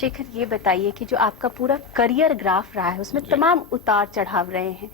शेखर, ये बताइए कि जो आपका पूरा करियर ग्राफ रहा है उसमें तमाम उतार चढ़ाव रहे हैं,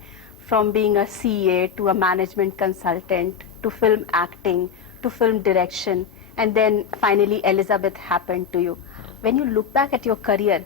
from being a CA to a management consultant to film acting to film direction and then finally Elizabeth happened to you. When you look back at your career,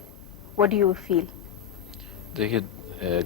what do you feel? देखिए,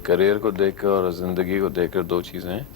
career को देखकर और जिंदगी को देखकर दो चीजें हैं.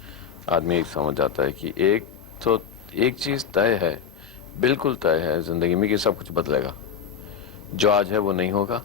आदमी एक समझ जाता है कि एक चीज तय है, बिल्कुल तय है जिंदगी में कि सब कुछ बदलेगा. जो आज है वो नहीं होगा,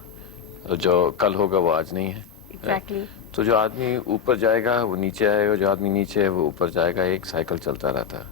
जो कल होगा वो आज नहीं है. Exactly. तो जो आदमी ऊपर जाएगा वो नीचे आएगा, जो आदमी नीचे है वो ऊपर जाएगा. एक साइकिल चलता रहता है.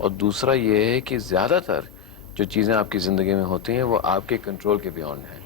और दूसरा ये है कि ज्यादातर जो चीजें आपकी जिंदगी में होती हैं वो आपके कंट्रोल के बियॉन्ड है.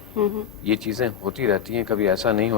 ये चीजें होती रहती हैं. कभी ऐसा नहीं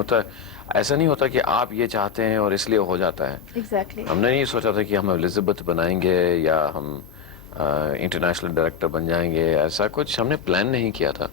होता कि आप ये चाहते हैं और इसलिए हो जाता है. Exactly. हमने नहीं सोचा था कि हम एलिजाबेथ बनाएंगे या हम इंटरनेशनल डायरेक्टर बन जाएंगे. ऐसा कुछ हमने प्लान नहीं किया था.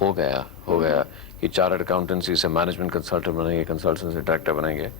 हो गया कि चार्टर्ड अकाउंटेंसी से मैनेजमेंट कंसल्टेंट बनेंगे, कंसल्टेंट से डायरेक्टर बनेंगे.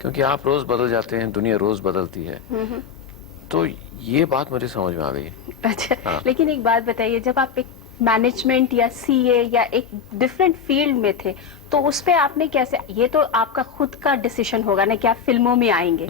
क्योंकि आप रोज बदल जाते हैं, दुनिया रोज बदलती है. तो ये बात मुझे समझ में आ गई. अच्छा. हाँ. लेकिन एक बात बताइए, जब आप एक मैनेजमेंट या सीए या एक डिफरेंट फील्ड में थे तो उस पे आपने कैसे, ये तो आपका खुद का डिसीजन होगा ना कि आप फिल्मों में आएंगे.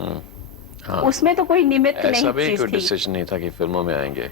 हाँ. उसमें तो कोई निमित्त नहीं ऐसा भी चीज कोई थी. डिसीजन नहीं था कि फिल्मों में आएंगे.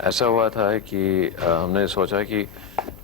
ऐसा हुआ था कि हमने सोचा कि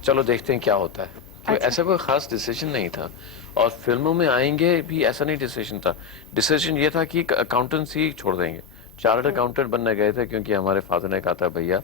चलो देखते हैं क्या होता है. तो अच्छा. ऐसा कोई खास डिसीजन नहीं था. और फिल्मों में आएंगे भी ऐसा नहीं डिसीजन था. डिसीजन ये था कि अकाउंटेंसी छोड़ देंगे. चार्टर्ड अकाउंटेंट बनने गए थे क्योंकि हमारे फादर ने कहा था भैया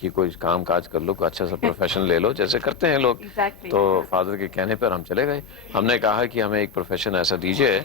कि कोई काम काज कर लो, कोई अच्छा सा प्रोफेशन ले लो जैसे करते हैं लोग. Exactly. तो फादर के कहने पर हम चले गए. हमने कहा कि हमें एक प्रोफेशन ऐसा दीजिए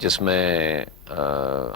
जिसमें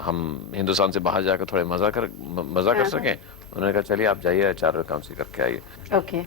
हम हिंदुस्तान से बाहर जाकर थोड़े मजा कर सकें. उन्होंने कहा चलिए आप जाइए चार्टर्ड अकाउंटेंसी करके आइए. Okay.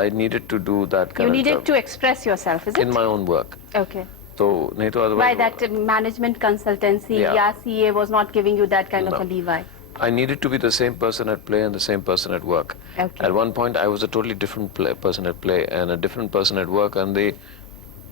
I needed to do that You kind of needed job to express yourself, is it? in my own work. Okay. तो नहीं तो Why otherwise that management consultancy Yeah. या CA was not giving you that kind of No. a leeway? I needed to be the same person at play and the same person at work. Okay. At one point I was a totally different person at play and a different person at work, and the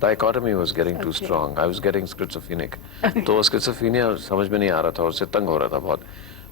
dichotomy was getting too Okay. strong. I was getting schizophrenic. तो schizophrenia समझ में नहीं आ रहा था और उससे तंग हो रहा था बहुत.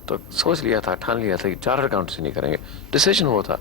तो सोच लिया था, ठान लिया था कि चार्टर्ड अकाउंटेंसी नहीं करेंगे. डिसीजन हुआ था.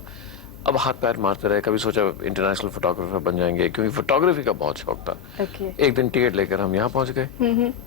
अब हाथ पैर मारते रहे. कभी सोचा इंटरनेशनल फोटोग्राफर बन जाएंगे क्योंकि फोटोग्राफी का बहुत शौक था. Okay. एक दिन टिकट लेकर हम यहाँ पहुंच गए.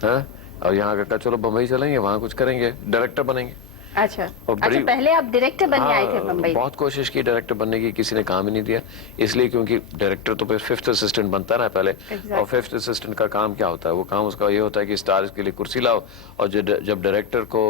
हाँ? और यहाँ का चलो बम्बई चलेंगे, वहाँ कुछ करेंगे, डायरेक्टर बनेंगे. अच्छा. और अच्छा, बड़ी- पहले आप डायरेक्टर बन के आए थे मुंबई. बहुत कोशिश की डायरेक्टर बनने की, किसी ने काम ही नहीं दिया. इसलिए क्योंकि डायरेक्टर तो फिर फिफ्थ असिस्टेंट बनता ना पहले. Exactly. और फिफ्थ असिस्टेंट का काम क्या होता है? वो काम उसका ये होता है कि स्टार के लिए कुर्सी लाओ, और जब डायरेक्टर को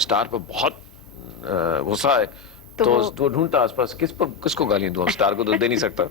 स्टार पर बहुत गुस्सा है तो वो ढूंढता आसपास किसको गालियां दूं. स्टार को तो दे नहीं सकता.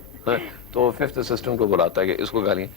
तो फिफ्थ असिस्टेंट को बुलाता है कि इसको गालियां.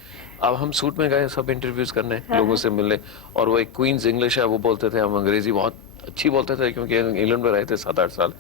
अब हम सूट में गए सब इंटरव्यूज करने, लोगों से मिलने. और वो एक क्वींस इंग्लिश है, वो बोलते थे. हम अंग्रेजी बहुत अच्छी बोलते थे क्योंकि इंग्लैंड में रहे थे 7-8 साल.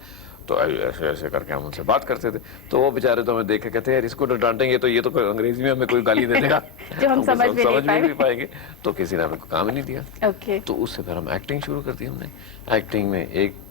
तो ऐसे ऐसे करके हम उनसे बात करते थे. तो वो बेचारे तो हमें देख के कहते हैं यार इसको तो डांटेंगे तो ये तो अंग्रेजी में हमें कोई गाली दे देगा जो हम समझ भी नहीं पाएंगे. तो किसी ने हमें काम ही नहीं दिया. Okay. तो उससे फिर हम एक्टिंग शुरू कर दी हमने. एक्टिंग में एक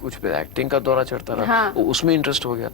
कुछ पे एक्टिंग का दौरा चढ़ता रहा. हाँ. उसमें इंटरेस्ट हो गया.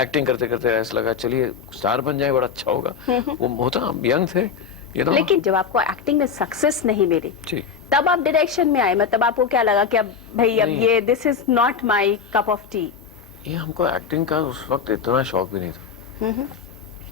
एक्टिंग करते करते ऐसा लगा चलिए स्टार बन जाए, बड़ा अच्छा होगा. वो होता हम यंग थे, you know. लेकिन जब आपको एक्टिंग में सक्सेस नहीं मिली जी. तब आप डायरेक्शन में आए. मतलब आपको क्या लगा कि अब भाई अब ये this is not my cup of T? ये हमको एक्टिंग का उस वक्त इतना शौक भी नहीं था.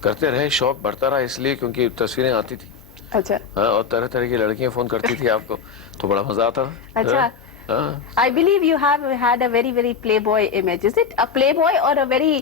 करते रहे, शौक बढ़ता रहा इसलिए क्योंकि तस्वीरें आती थी. अच्छा. हाँ, और तरह तरह की लड़कियां फोन करती थी आपको, तो बड़ा मजा आता था. अच्छा. हाँ. I believe you have had a very playboy image. Is it a playboy or a very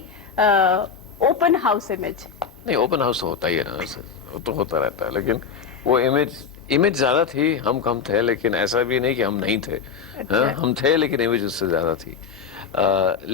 open house image? नहीं, ओपन हाउस तो होता ही है ना, वैसे वो तो होता रहता है. लेकिन वो इमेज ज्यादा थी, हम कम थे. लेकिन ऐसा भी नहीं कि हम नहीं थे. हाँ, हम थे लेकिन इमेज उससे ज्यादा थी.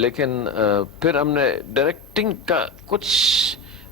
लेकिन फिर हमने डायरेक्टिंग का कुछ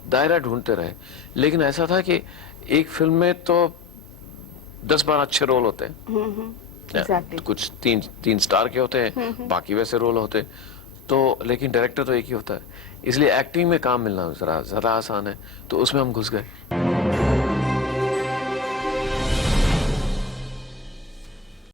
दायरा ढूंढते रहे. लेकिन ऐसा था कि एक फिल्म में तो 10-12 अच्छे रोल होते हैं. Exactly. कुछ तीन स्टार के होते हैं, बाकी वैसे रोल होते हैं. तो लेकिन डायरेक्टर तो एक ही होता है. इसलिए एक्टिंग में काम मिलना जरा ज्यादा आसान है. तो उसमें हम घुस गए.